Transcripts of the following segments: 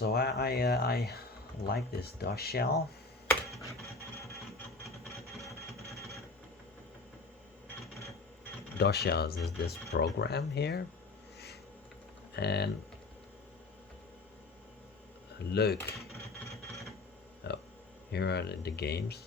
So I like this DOS shell. DOS shell is this program here, and look, oh, here are the games.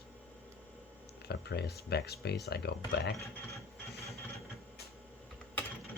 If I press backspace, I go back.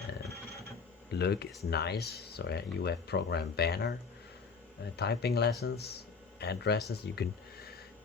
And look is nice. So you have program banner, typing lessons, addresses. You can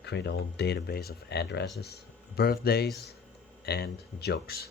create a whole database of addresses, birthdays, and jokes.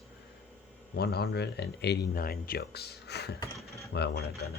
189 jokes. Well, we're not gonna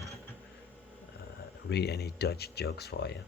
read any Dutch jokes for you.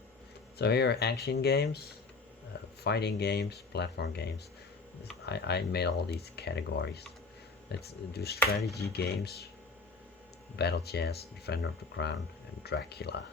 So here are action games, fighting games, platform games. I made all these categories. Let's do strategy games, battle chess, Defender of the Crown, and Dracula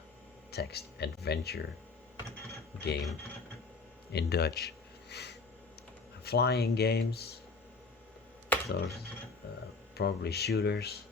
text adventure game in Dutch. Flying games, so probably shooters,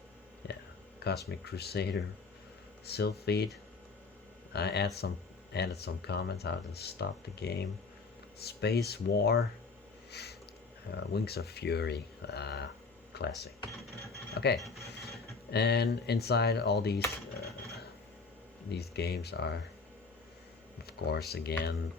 yeah, Cosmic Crusader, Sylphid. I added some comments how to stop the game. Space War, Wings of Fury, classic. Okay, and inside all these games are, of course, again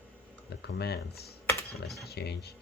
the commands. So let's change.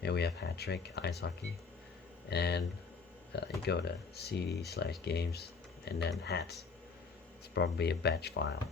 Here we have hat trick, ice hockey, and you go to cd/games and then hats. It's probably a batch file,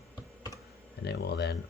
and it will then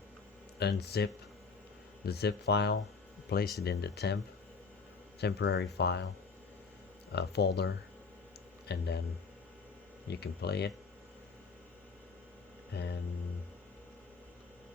unzip the zip file, place it in the temporary file folder, and then you can play it. And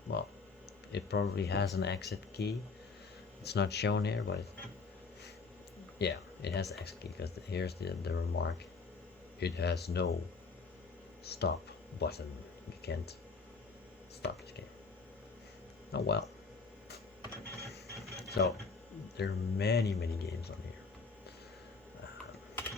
well, it probably has an exit key. It's not shown here, but yeah, it has an exit key, because here's the remark: it has no stop button. You can't stop the game. Oh well. So there are many games on here.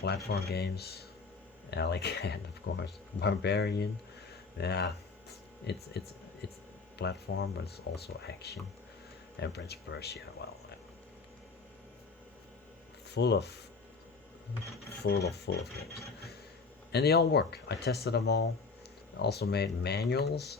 Platform games, Alley Cat, of course, Barbarian. Yeah, it's platform, but it's also action. And Prince of Persia, well, full of games, and they all work. I tested them all. Also made manuals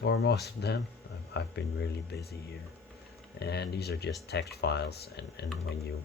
for most of them. I've been really busy here, and these are just text files. And when you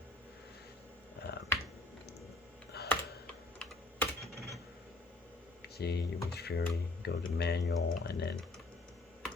see Wings of Fury, go to manual, and then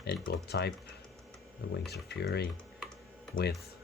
it will type the Wings of Fury with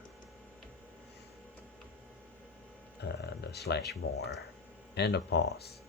the /more and a pause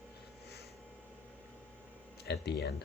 at the end,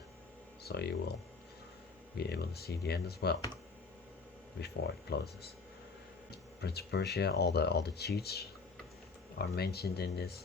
so you will be able to see the end as well before it closes. Prince of Persia, all the cheats are mentioned in this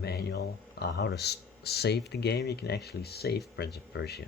manual. How to save the game. You can actually save Prince of Persia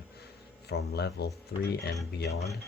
from level 3 and beyond,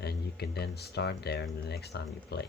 and you can then start there the next time you play.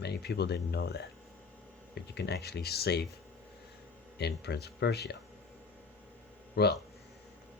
Many people didn't know that, but you can actually save in Prince of Persia. Well,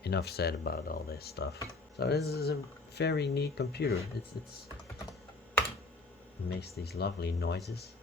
enough said about all this stuff. So this is a very neat computer. It makes these lovely noises.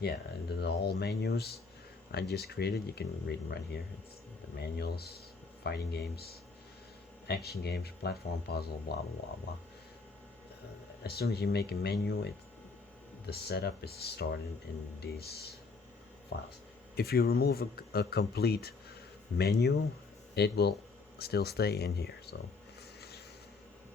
Yeah, and the whole menus I just created, you can read them right here. It's the manuals, fighting games, action games, platform puzzle, blah blah blah. As soon as you make a menu, the setup is stored in these files. If you remove a complete menu, it will still stay in here. So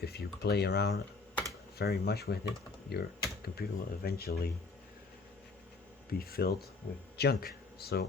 if you play around very much with it, your computer will eventually be filled with junk. So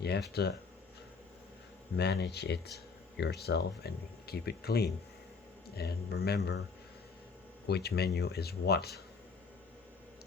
you have to manage it yourself and keep it clean, and remember which menu is what.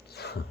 So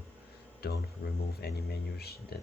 don't remove any menus that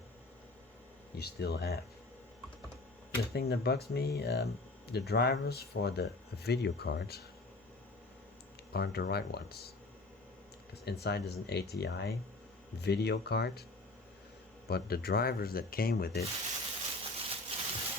you still have. The thing that bugs me, the drivers for the video cards aren't the right ones, because inside is an ATI video card, but the drivers that came with it,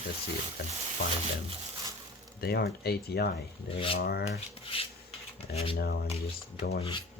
let's see if we can find them. They aren't ATI, they are, and now I'm just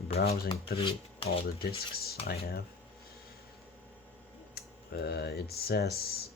browsing through all the discs I have. It says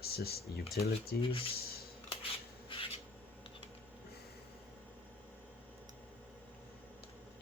assist utilities.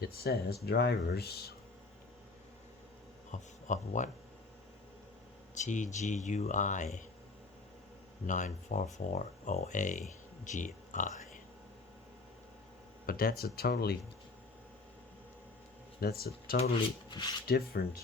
It says drivers of what? TGUI 9440AGI. But that's a totally different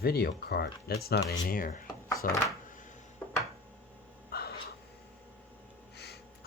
video card. That's not in here. So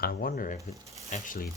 I wonder if it actually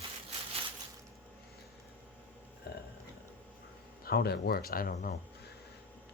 how that works. I don't know.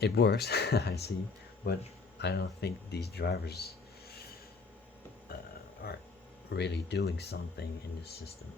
It works, I see, but I don't think these drivers are really doing something in this system.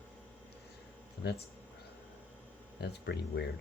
So that's pretty weird.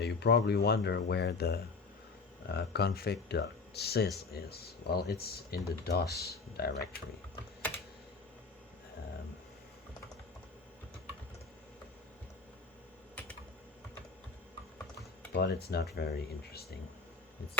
You probably wonder where the config.sys is. Well, it's in the DOS directory. But it's not very interesting. It's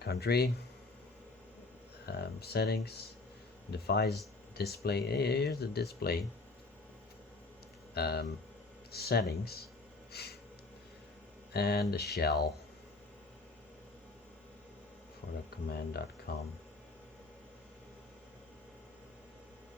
country, settings, device display. Here's the display. Settings, and the shell for the command.com.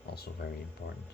Also very important.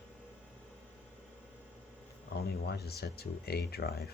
Only why is it set to A drive?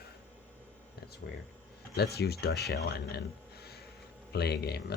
That's weird. Let's use the shell and then play a game.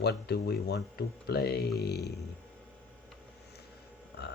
What do we want to play?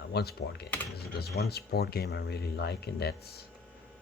One sport game. There's one sport game I really like, and that's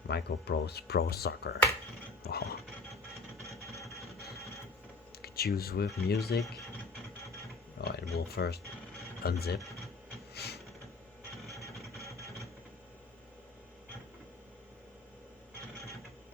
Microprose Pro Soccer. Oh. Could choose with music. Oh, it will first unzip.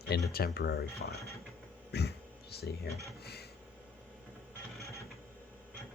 In the temporary file. See here.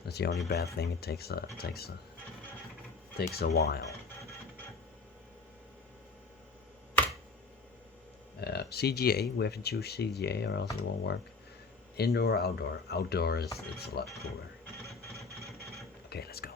That's the only bad thing. It takes a while. CGA. We have to choose CGA or else it won't work. Indoor, outdoor. Outdoor it's a lot cooler. Okay, let's go.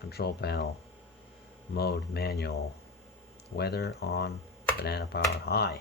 Control panel, mode, manual, weather on, banana power high,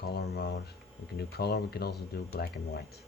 color mode. We can do color. We can also do black and white.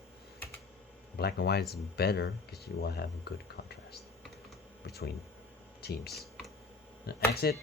Black and white is better because you will have a good contrast between teams. Now, exit.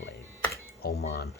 Play Oman.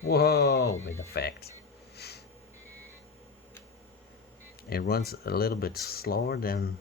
Whoa, with effect. It runs a little bit slower than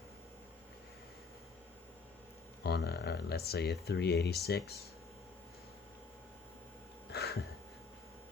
on a, let's say a 386.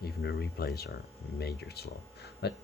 Even the replays are major slow. But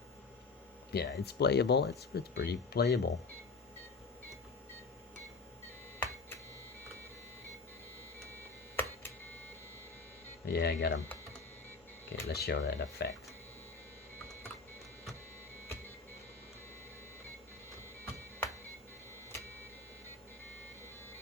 yeah, it's playable. It's pretty playable. Yeah, I got him. Okay, let's show that effect.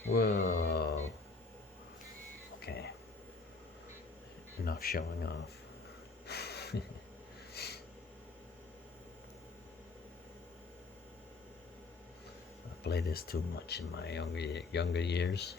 Whoa. Okay. Enough showing off. I played this too much in my younger years,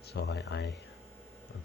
so I'm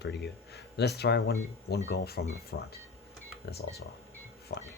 pretty good. Let's try one goal from the front. That's also funny.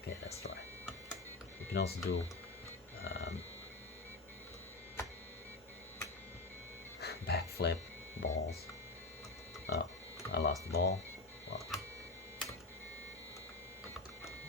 Okay, let's try. You can also do backflip balls. Oh, I lost the ball. Well,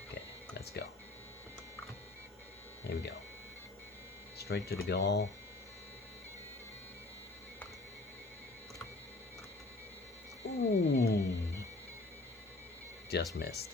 okay, let's go. Here we go. Straight to the goal. Ooh. Just missed.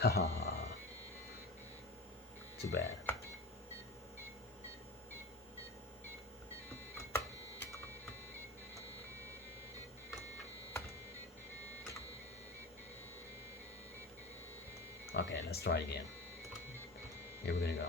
Haha. Too bad. Okay, let's try it again. Here we're gonna go.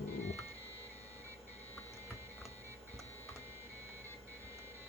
Ooh.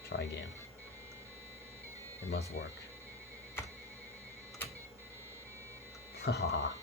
Try again. It must work. Haha.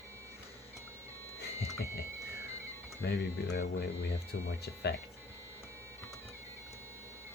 Maybe we have too much effect.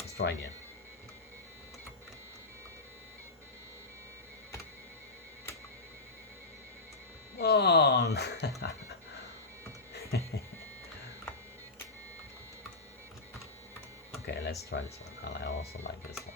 Let's try again. Oh! Okay, let's try this one. I also like this one.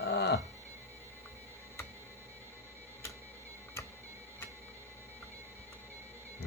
Ah!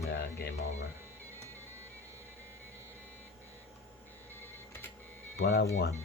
Yeah, game over. But I won.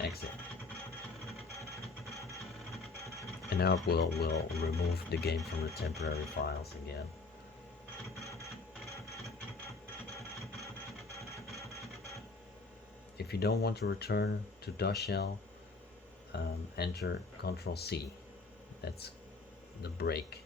Exit. And now we'll remove the game from the temporary files again. If you don't want to return to DOS shell, enter Control C. That's the break.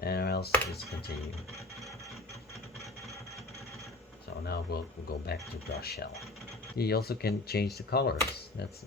And else just continue. So now we'll go back to DOS shell. You also can change the colors. That's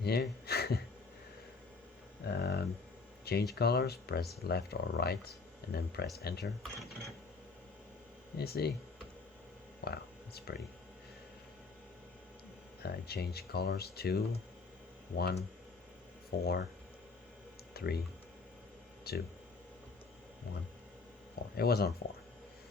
here. Change colors, press left or right, and then press enter. You see? Wow, that's pretty. Change colors to 1, 4, 3, 2, 1, 4. It was on 4.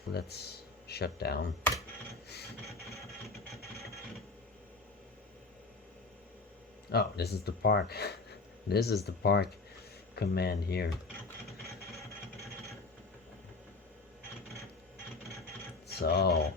Let's shut down. Oh, this is the park. This is the park command here. So,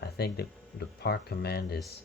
I think the park command is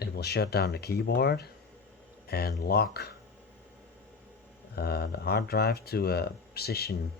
it will shut down the keyboard and lock the hard drive to a position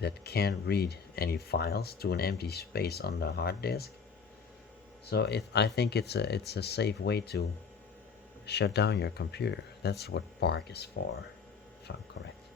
that can't read any files, to an empty space on the hard disk. So I think it's a safe way to shut down your computer. That's what Park is for, if I'm correct.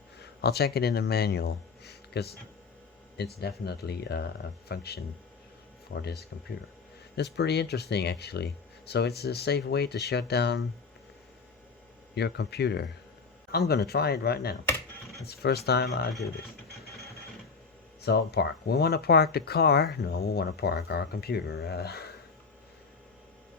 I'll check it in the manual, because it's definitely a function for this computer. That's pretty interesting, actually. So it's a safe way to shut down your computer. I'm gonna try it right now. It's the first time I do this. So park. We want to park the car. No, we want to park our computer.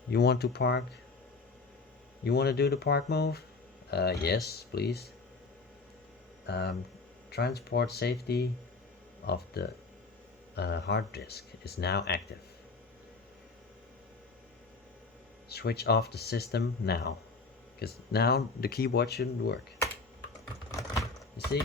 You want to park? You want to do the park move? Yes, please. Transport safety of the hard disk is now active. Switch off the system now, because now the keyboard shouldn't work. You see?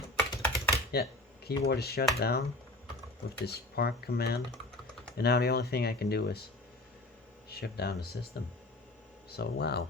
Yeah, keyboard is shut down with this park command, and now the only thing I can do is shut down the system. So wow,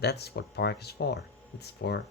that's what park is for. It's for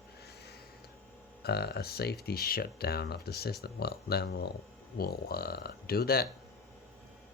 a safety shutdown of the system. Well, then we'll do that,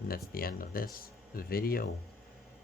and that's the end of this video.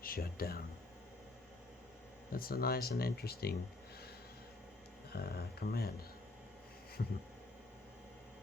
Shutdown. That's a nice and interesting command.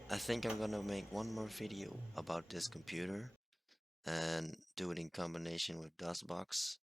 I think I'm gonna make one more video about this computer and do it in combination with DOSBox,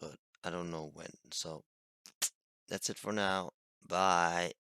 but I don't know when. So that's it for now. Bye.